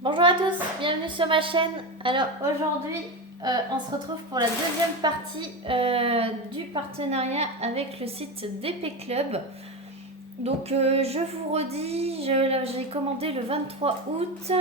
Bonjour à tous, bienvenue sur ma chaîne. Alors aujourd'hui, on se retrouve pour la deuxième partie du partenariat avec le site DP Club. Donc je vous redis, j'ai commandé le 23 août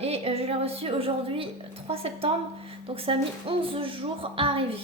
et je l'ai reçu aujourd'hui 3 septembre. Donc ça a mis 11 jours à arriver.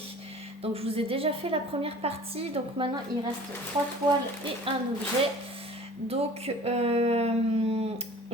Donc je vous ai déjà fait la première partie, donc maintenant il reste 3 toiles et un objet. Donc,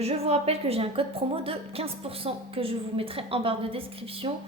je vous rappelle que j'ai un code promo de 15% que je vous mettrai en barre de description,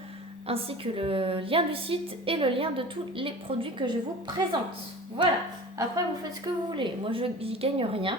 ainsi que le lien du site et le lien de tous les produits que je vous présente. Voilà. Après, vous faites ce que vous voulez. Moi, je n'y gagne rien.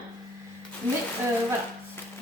Mais voilà.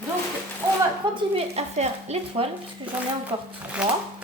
Donc, on va continuer à faire l'étoile, puisque j'en ai encore 3.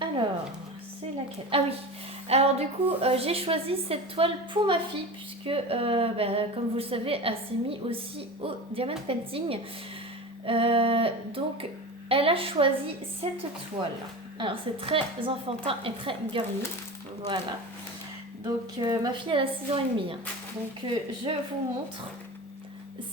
Alors, c'est laquelle? Ah oui. Alors du coup, j'ai choisi cette toile pour ma fille, puisque, comme vous le savez, elle s'est mise aussi au diamond painting. Donc, elle a choisi cette toile. Alors, c'est très enfantin et très girly. Voilà. Donc, ma fille, elle a 6 ans et demi, hein. Donc, je vous montre.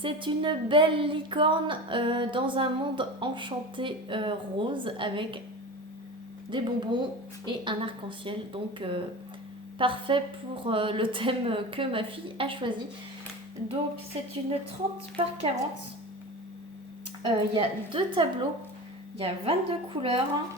C'est une belle licorne dans un monde enchanté rose avec des bonbons et un arc-en-ciel. Donc, parfait pour le thème que ma fille a choisi. Donc, c'est une 30 par 40. Il y a 2 tableaux. Il y a 22 couleurs.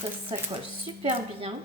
Ça colle super bien.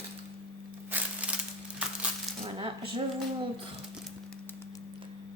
Voilà, je vous montre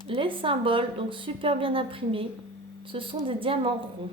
les symboles, donc super bien imprimés. Ce sont des diamants ronds.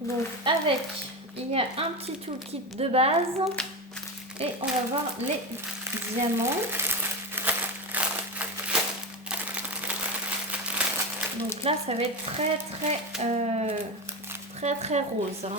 Donc avec, il y a un petit toolkit de base et on va voir les diamants. Donc là, ça va être très rose, hein.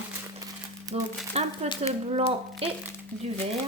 Donc un peu de blanc et du vert.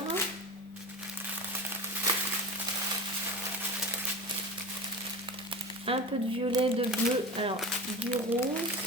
Un peu de violet, de bleu, alors du rose,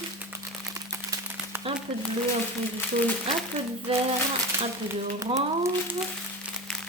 un peu de bleu, un peu de jaune, un peu de vert, un peu d'orange,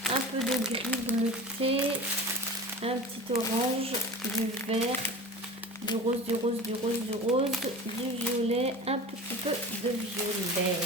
un peu de gris bleuté, un petit orange, du vert, du rose, du rose, du rose, du rose, du violet, un petit peu de violet.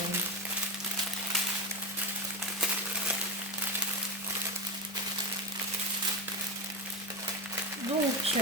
Donc,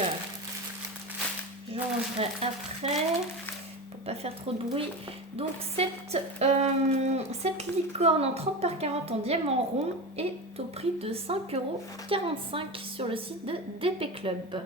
j'enlèverai après pour pas faire trop de bruit. Donc cette licorne en 30 par 40 en diamant rond est au prix de 5,45 € sur le site de DP Club.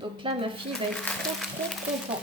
Donc là, ma fille va être trop contente.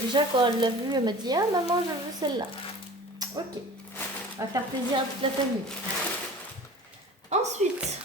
Déjà, quand elle l'a vue, elle m'a dit: ah maman, je veux celle-là. Ok, on va faire plaisir à toute la famille. Ensuite,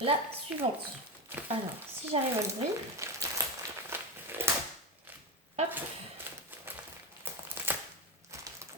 la suivante. Alors, si j'arrive à l'ouvrir. Hop.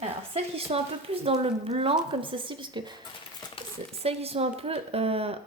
Alors, celles qui sont un peu plus dans le blanc, comme ceci, parce que celles qui sont un peu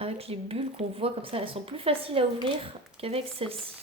avec les bulles qu'on voit comme ça, elles sont plus faciles à ouvrir qu'avec celles-ci.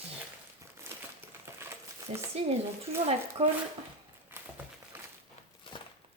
Celles-ci, elles ont toujours la colle.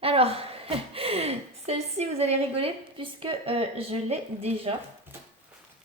Alors, celle-ci, vous allez rigoler, puisque je l'ai déjà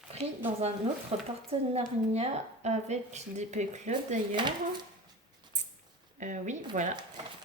pris dans un autre partenariat avec DP Club d'ailleurs. Oui, voilà.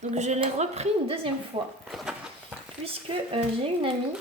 Donc je l'ai repris une deuxième fois, puisque j'ai une amie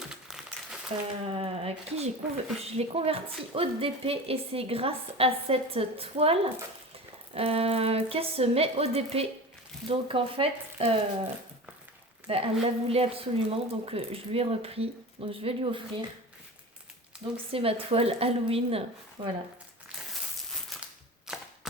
à qui je l'ai converti au DP, et c'est grâce à cette toile qu'elle se met au DP. Donc en fait, elle la voulait absolument, donc je lui ai repris, donc je vais lui offrir. Donc c'est ma toile Halloween, voilà.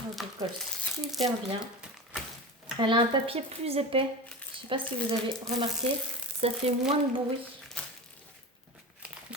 Donc elle colle super bien. Elle a un papier plus épais. Je sais pas si vous avez remarqué, ça fait moins de bruit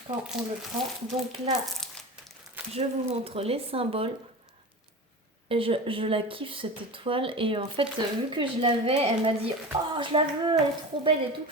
quand on le prend. Donc là, je vous montre les symboles. Et je la kiffe cette étoile. Et en fait, vu que je l'avais, elle m'a dit: oh, je la veux, elle est trop belle et tout.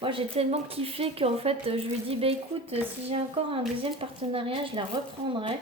Moi, j'ai tellement kiffé qu'en fait, je lui ai dit: bah écoute, si j'ai encore un deuxième partenariat, je la reprendrai.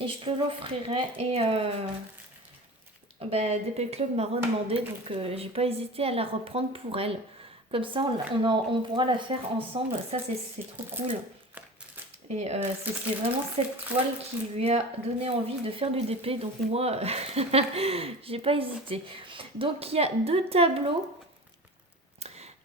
Et je te l'offrirai. DP Club m'a redemandé, donc j'ai pas hésité à la reprendre pour elle. Comme ça, on pourra la faire ensemble. Ça, c'est trop cool. Et c'est vraiment cette toile qui lui a donné envie de faire du DP. Donc moi, j'ai pas hésité. Donc il y a 2 tableaux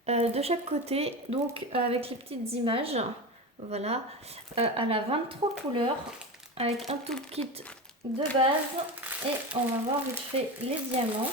de chaque côté. Donc avec les petites images. Voilà. Elle a 23 couleurs. Avec un tout kit de base. Et on va voir vite fait les diamants.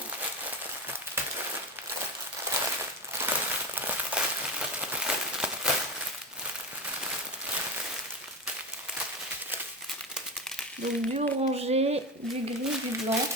Donc du orangé, du gris, du blanc,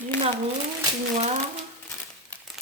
du marron, du noir,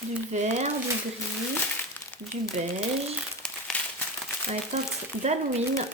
du vert, du gris, du beige, avec teinte d'Halloween.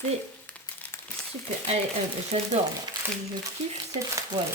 C'est super. Allez, j'adore. Je kiffe cette toile.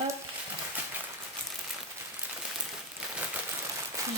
Hop.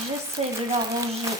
J'essaie de la ranger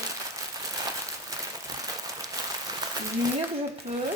du mieux que je peux.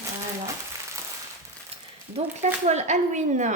Voilà. Donc la toile Halloween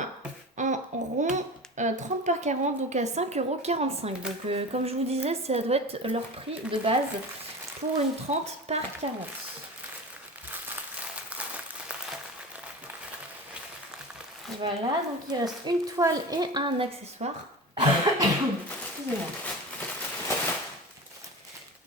en rond, 30 par 40, donc à 5,45 €. Donc comme je vous disais, ça doit être leur prix de base pour une 30 par 40. Voilà, donc il reste une toile et un accessoire. Excusez-moi.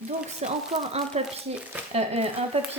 Donc c'est encore un papier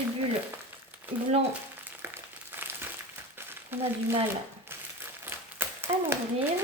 bulle blanc. On a du mal à l'ouvrir.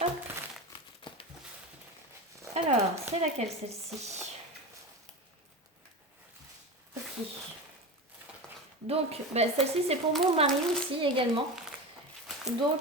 Hop. Alors, c'est laquelle celle-ci? Ok. Donc, celle-ci c'est pour mon mari aussi également. Donc,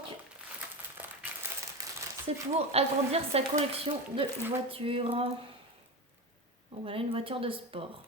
c'est pour agrandir sa collection de voitures. Voilà une voiture de sport.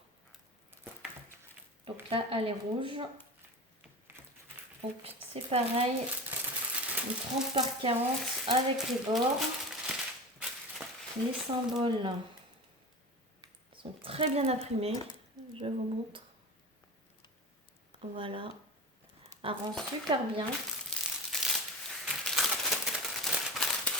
Donc là, elle est rouge. Donc c'est pareil, une 30 par 40 avec les bords. Les symboles sont très bien imprimés. Je vous montre. Voilà. Elle rend super bien.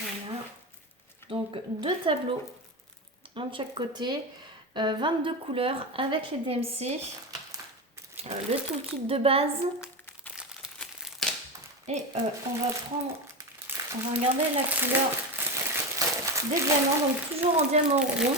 Voilà. Donc 2 tableaux, un de chaque côté, 22 couleurs avec les DMC, le toolkit de base. Et on va regarder la couleur des diamants, donc toujours en diamant rond.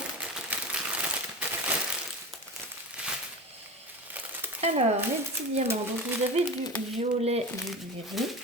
Alors, les petits diamants, donc vous avez du violet, du gris,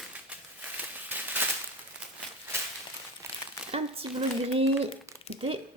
un petit bleu gris, des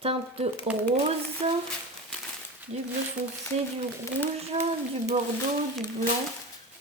teintes rose, du bleu foncé, du rouge, du bordeaux, du blanc,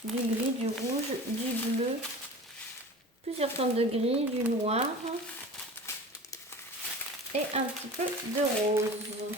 du gris, du rouge, du bleu, plusieurs teintes de gris, du noir et un petit peu de rose.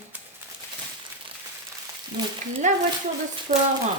Donc la voiture de sport.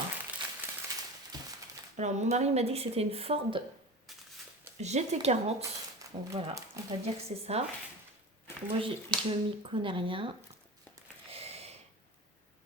Alors mon mari m'a dit que c'était une Ford GT40. Donc voilà, on va dire que c'est ça. Moi je m'y connais rien.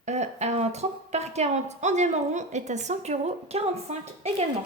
Un 30 par 40 en diamant rond est à 5,45 € également.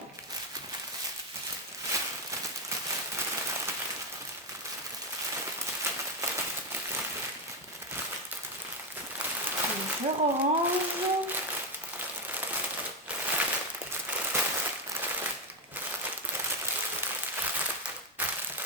Je range.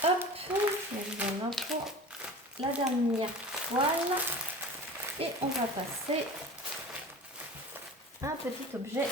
Hop, voilà pour la dernière toile. Et on va passer un petit objet.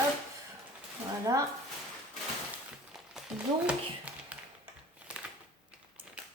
Hop, voilà. Donc,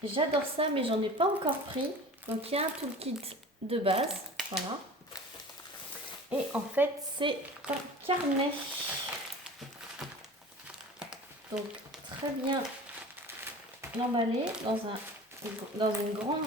j'adore ça, mais j'en ai pas encore pris. Donc, il y a un toolkit de base. Voilà. Et en fait, c'est un carnet. Donc, très bien emballé dans une grande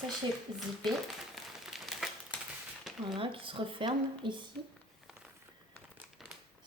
sachet zippé. Voilà, qui se referme ici.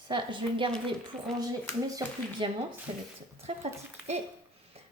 Ça, je vais le garder pour ranger mes surplus de diamants. Ça va être très pratique. Et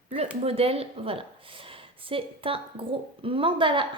le modèle, voilà. C'est un gros mandala.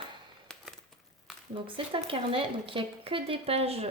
Donc c'est un carnet. Donc il n'y a que des pages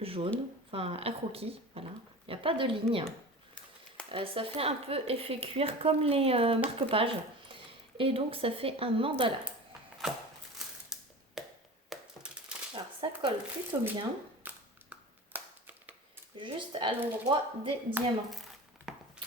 jaunes. Enfin, à croquis. Voilà. Il n'y a pas de ligne. Ça fait un peu effet cuir comme les marque-pages. Et donc ça fait un mandala. Alors ça colle plutôt bien. Juste à l'endroit des diamants.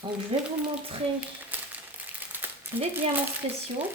Donc je vais vous montrer les diamants spéciaux.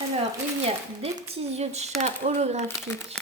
Alors il y a des petits yeux de chat holographiques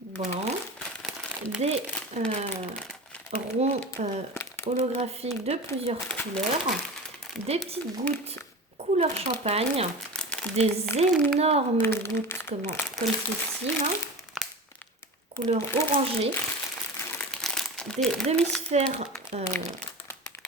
blancs, des ronds holographiques de plusieurs couleurs, des petites gouttes couleur champagne, des énormes gouttes comme ceci, là, couleur orangée, des demi-sphères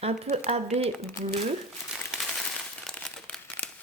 un peu AB bleu,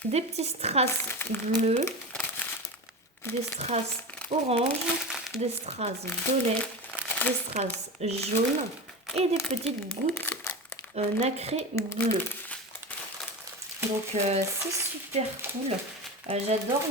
des petits strass bleus, des strass orange, des strass violet, des strass jaunes et des petites gouttes nacrées bleues. Donc c'est super cool. J'adore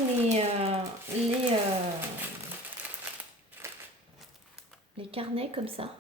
les carnets comme ça.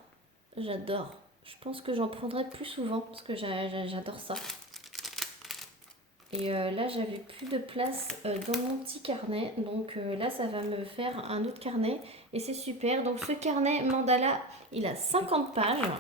J'adore. Je pense que j'en prendrai plus souvent parce que j'adore ça. Et là, j'avais plus de place dans mon petit carnet. Donc là, ça va me faire un autre carnet. Et c'est super. Donc ce carnet mandala, il a 50 pages.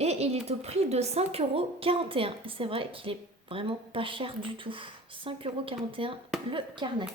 Et il est au prix de 5,41 €. C'est vrai qu'il est vraiment pas cher du tout. 5,41 € le carnet.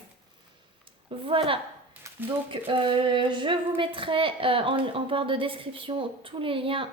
Voilà. Donc je vous mettrai en barre de description tous les liens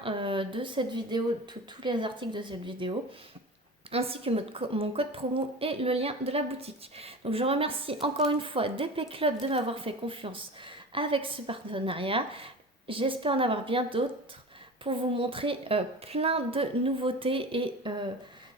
de cette vidéo, tous les articles de cette vidéo, ainsi que mon code promo et le lien de la boutique. Donc je remercie encore une fois DP Club de m'avoir fait confiance avec ce partenariat. J'espère en avoir bien d'autres pour vous montrer plein de nouveautés et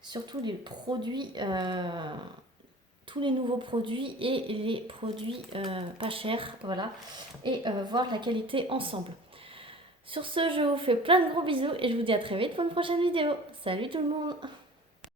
surtout les produits, tous les nouveaux produits et les produits pas chers, voilà, et voir la qualité ensemble. Sur ce, je vous fais plein de gros bisous et je vous dis à très vite pour une prochaine vidéo. Salut tout le monde!